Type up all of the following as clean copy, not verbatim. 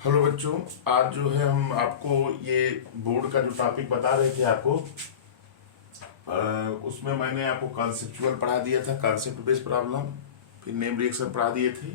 Hello बच्चों। आज जो है हम आपको ये बोर्ड का जो टॉपिक बता रहे थे आपको, उसमें मैंने आपको कॉन्सेप्चुअल पढ़ा दिया था, कॉन्सेप्ट बेस्ड प्रॉब्लम, फिर नेम रिएक्शन पढ़ा दिए थे।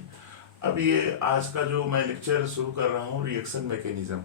अब ये आज का जो मैं लेक्चर शुरू कर रहा हूँ रिएक्शन मैकेनिज्म,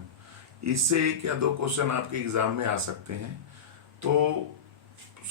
इससे एक या दो क्वेश्चन आपके एग्जाम में आ सकते हैं। तो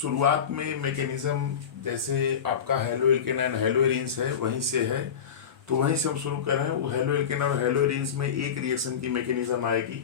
शुरुआत में मैकेनिज्म जैसे आपका हेलो एल्केन हेलोइरिन्स है, वहीं से है, तो वहीं से हम शुरू कर रहे हैं। वो हेलो एल्केन और हेलोइरिन्स में एक रिएक्शन की मैकेनिज्म आएगी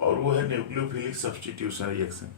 और वो है न्यूक्लियोफिलिक सब्स्टिट्यूशन रिएक्शन।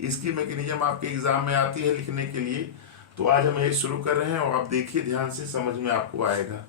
इसकी मैकेनिज्म आपके एग्जाम में आती है लिखने के लिए, तो आज हम यही शुरू कर रहे हैं और आप देखिए ध्यान से, समझ में आपको आएगा।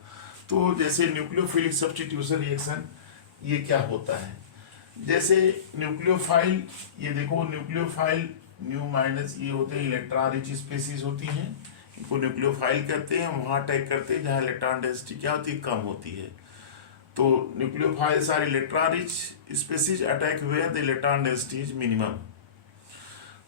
तो जैसे न्यूक्लियोफिलिक सब्स्टिट्यूशन रिएक्शन ये क्या होता है, जैसे न्यूक्लियोफाइल, ये देखो न्यूक्लियोफाइल न्यू माइनस ये होते हैं इलेक्ट्रॉन रिच स्पीसीज होती हैं, इनको न्यूक्लियोफाइल कहते हैं। वहाँ अटैक करते हैं जहाँ इलेक्ट्रॉन डेंसिटी क्या होती है, कम होती है। तो nucleophiles are electron rich species attack where the electron density is minimum.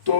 तो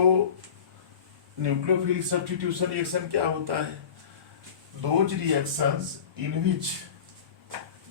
न्यूक्लियोफिलिक सब्स्टिट्यूशन रिएक्शन क्या होता है, those reactions in which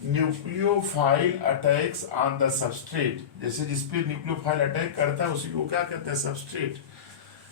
nucleophile attacks on the substrate, जैसे जिसपे न्यूक्लियोफाइल अटैक करता है उसी को क्या कहते हैं, substrate.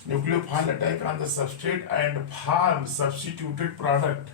Nucleophile attack on the substrate and form substituted product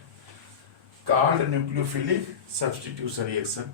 called nucleophilic substitution reaction.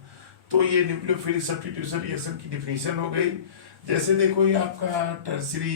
तो ये न्यूक्लियोफिलिक सब्स्टिट्यूशन रिएक्शन की डिफिनीशन हो गई। जैसे देखो ये आपका टर्सरी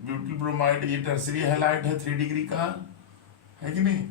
ब्यूटिल ब्रोमाइड, ये टर्सरी हैलाइड है 3 डिग्री का, है कि नहीं।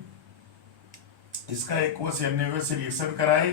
इसका एक्वस NaOH से रिएक्शन कराए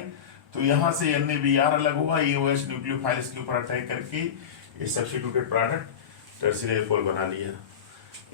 तो यहाँ से NaBr अलग होगा, EOH न्यूक्लियोफाइल इसके ऊपर अटैक करके ये सब्स्टिट्यूटेड प्रोडक्ट टर्सरी एल्कोहल बना लिया।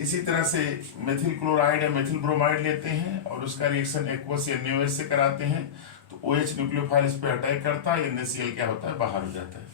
इसी तरह से मेथिल क्लोराइड या मेथिल ब्रोमाइड लेते हैं और उसका रिएक्शन एक्वस NaOH से कराते हैं, तो OH न्यूक्लियोफाइल इस पर अटैक करता है, NaCl क्या होता है, बाहर हो जाता है।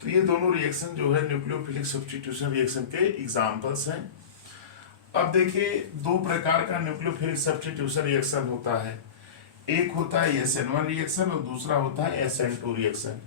तो ये दोनों रिएक्शन जो है न्यूक्लियोफिलिक सब्स्टिट्यूशन रिएक्शन के एग्जाम्पल्स हैं। अब देखिए दो प्रकार का न्यूक्लियोफिलिक सब्स्टिट्यूशन रिएक्शन होता है, एक होता है SN1 रिएक्शन और दूसरा होता है SN2 रिएक्शन।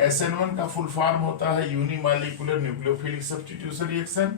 SN1 का फुल फॉर्म होता है यूनिमॉलिक्यूलर न्यूक्लियोफिलिक सब्स्टिट्यूशन रिएक्शन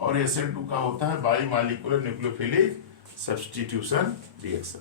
और SN2 का होता है बाईमॉलिक्यूलर न्यूक्लियोफिलिक सब्स्टिट्यूशन रिएक्शन।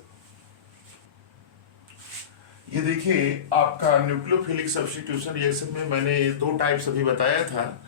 ये देखिए आपका न्यूक्लियोफिलिक सब्स्टिट्यूशन रिएक्शन में मैंने दो टाइप्स अभी बताया था,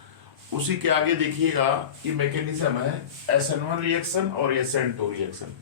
उसी के आगे देखिएगा ये मैकेनिज्म है SN1 रिएक्शन और SN2 रिएक्शन।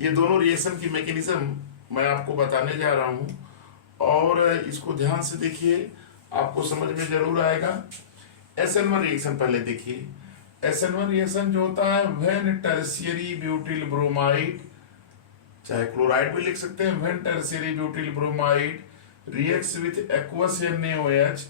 ये दोनों रिएक्शन की मैकेनिज्म मैं आपको बताने जा रहा हूं और इसको ध्यान से देखिए, आपको समझ में जरूर आएगा। SN1 रिएक्शन पहले देखिए। SN1 रिएक्शन जो होता है व्हेन टर्शियरी ब्यूटिल ब्रोमाइड, चाहे क्लोराइड भी लिख सकते हैं, when tertiary butyl bromide reacts with aqueous NaOH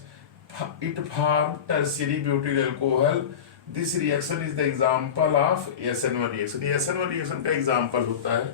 it form tertiary butyl alcohol. This reaction is the example of SN1 reaction. ये SN1 रिएक्शन का एग्जांपल होता है।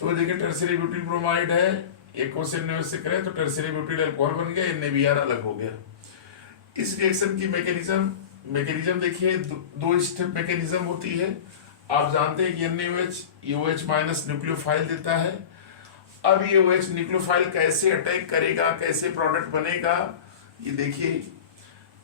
तो देखिए टर्शियरी ब्यूटिल ब्रोमाइड है, एक्वस NaOH से करें तो टर्शियरी ब्यूटिल अल्कोहल बन गया, NaBr अलग हो गया। इस रिएक्शन की मैकेनिज्म देखिए दो स्टेप मैकेनिज्म होती है। आप जानते हैं कि NaOH OH माइनस न्यूक्लियोफाइल देता है। अब ये OH न्यूक्लियोफाइल कैसे अटैक करेगा, कैसे प्रोडक्ट बनेगा, ये देखिए।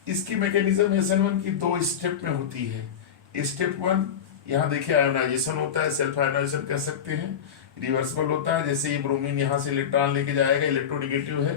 इसकी मैकेनिज्म SN1 की दो स्टेप में होती है। स्टेप 1 यहाँ देखिए आयोनाइजेशन होता है, सेल्फ आयोनाइजेशन कह सकते हैं, रिवर्सिबल होता है। जैसे ये ब्रोमीन यहाँ से इलेक्ट्रॉन लेके जाएगा, इलेक्ट्रोनेगेटिव है,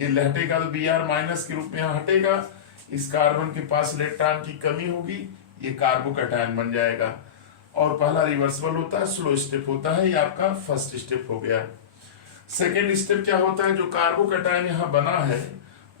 ये हटेगा तो Br माइनस के रूप में यहाँ हटेगा, इस कार्बन के पास इलेक्ट्रॉन की कमी होगी, ये कार्बोकैटायन बन जाएगा। और पहला रिवर्सिबल होता है, स्लो स्टेप होता है, ये आपका फर्स्ट स्टेप हो गया। सेकेंड स्टेप क्या होता है, जो कार्बोकैटायन यहाँ बना है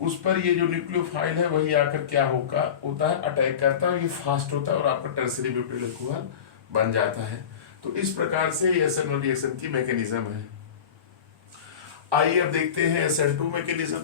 उस पर ये जो न्यूक्लियोफाइल है वही आकर क्या होता है, अटैक करता है, ये फास्ट होता है और आपका टर्शियरी ब्यूटिल अल्कोहल बन जाता है। तो इस प्रकार से SN1 रिएक्शन की मैकेनिज्म है। आइए अब देखते हैं SN2 मैकेनिज्म।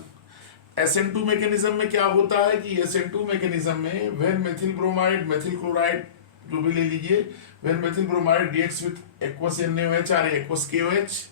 SN2 मैकेनिज्म में क्या होता है कि SN2 मैकेनिज्म में when methyl bromide, methyl chloride जो भी ले लीजिए, when methyl bromide reacts with aqueous NaOH और aqueous KOH,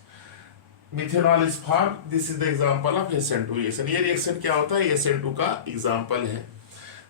methanol is form. This is the example of SN2 reaction. ये रिएक्शन क्या होता है, SN2 का एग्जांपल है।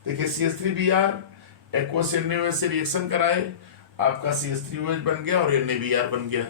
देखिए CH3Br एक्वस NaOH से रिएक्शन कराए, आपका CH3OH बन गया और NaBr बन गया।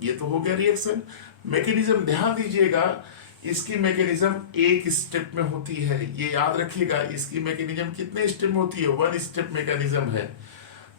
ये तो हो गया रिएक्शन। मैकेनिज्म ध्यान दीजिएगा, इसकी मैकेनिज्म एक स्टेप में होती है, ये याद रखिएगा। इसकी मैकेनिज्म कितने स्टेप में होती है, 1 स्टेप मैकेनिज्म है।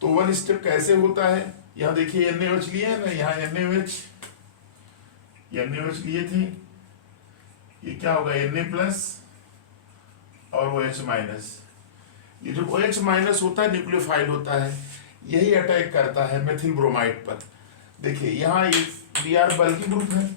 तो 1 स्टेप कैसे होता है, यहाँ देखिए NaOH लिए है ना, यहाँ NaOH लिए थे, ये क्या होगा, Na+ और OH-। ये जो OH- होता है न्यूक्लियोफाइल होता है, यही अटैक करता है मेथिल ब्रोमाइड पर। देखिए यहाँ ये Br बल्कि ग्रुप है,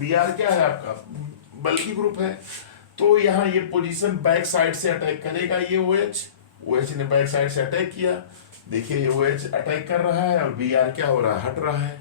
Br क्या है आपका, बल्कि ग्रुप है। तो यहाँ ये पोजीशन बैक साइड से अटैक करेगा, ये OH ने बैक साइड से अटैक किया। देखिए ये OH अटैक कर रहा है और Br क्या हो रहा है, हट रहा है।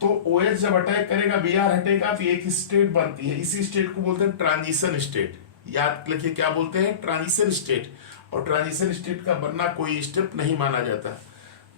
तो OH जब अटैक करेगा, Br हटेगा, तो एक स्टेट बनती है, इसी स्टेट को बोलते हैं ट्रांजिशन स्टेट। याद रखिए क्या बोलते हैं, ट्रांजिशन स्टेट। और ट्रांजिशन स्टेट का बनना कोई स्टेप नहीं माना जाता।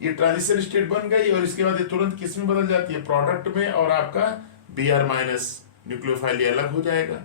ये ट्रांजिशन स्टेट बन गई और इसके बाद ये तुरंत किस में बदल जाती है, प्रोडक्ट में, और आपका Br- न्यूक्लियोफाइल ये अलग हो जाएगा।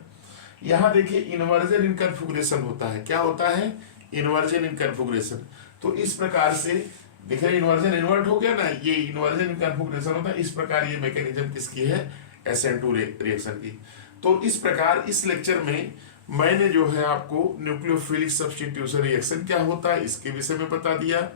यहाँ देखिए इन्वर्जन इन कन्फिगुरेशन होता है, क्या होता है, इन्वर्जन इन कन्फिगुरेशन। तो इस प्रकार से देखिए इन्वर्जन इन्वर्ट हो गया ना, ये इन्वर्जन इन कन्फिगुरेशन होता है। इस प्रकार ये मैकेनिज्म किसकी है, SN2 रिएक्शन की। तो इस प्रकार इस लेक्चर में मैंने जो है आपको न्यूक्लियोफिलिक सब्स्टिट्यूशन रिएक्शन क्या होता है इसके विषय में बता दिया,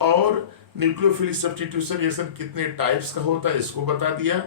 और न्यूक्लियोफिलिक सब्स्टिट्यूशन रिएक्शन कितने टाइप्स का होता है इसको बता दिया,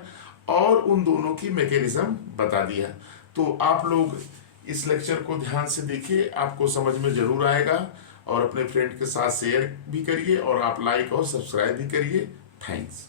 और उन दोनों की मैकेनिज्म बता दिया। तो आप लोग इस लेक्चर को ध्यान से देखिए, आपको समझ में जरूर आएगा, और अपने फ्रेंड के साथ शेयर भी करिए, और आप लाइक और सब्सक्राइब भी करिए। थैंक्स।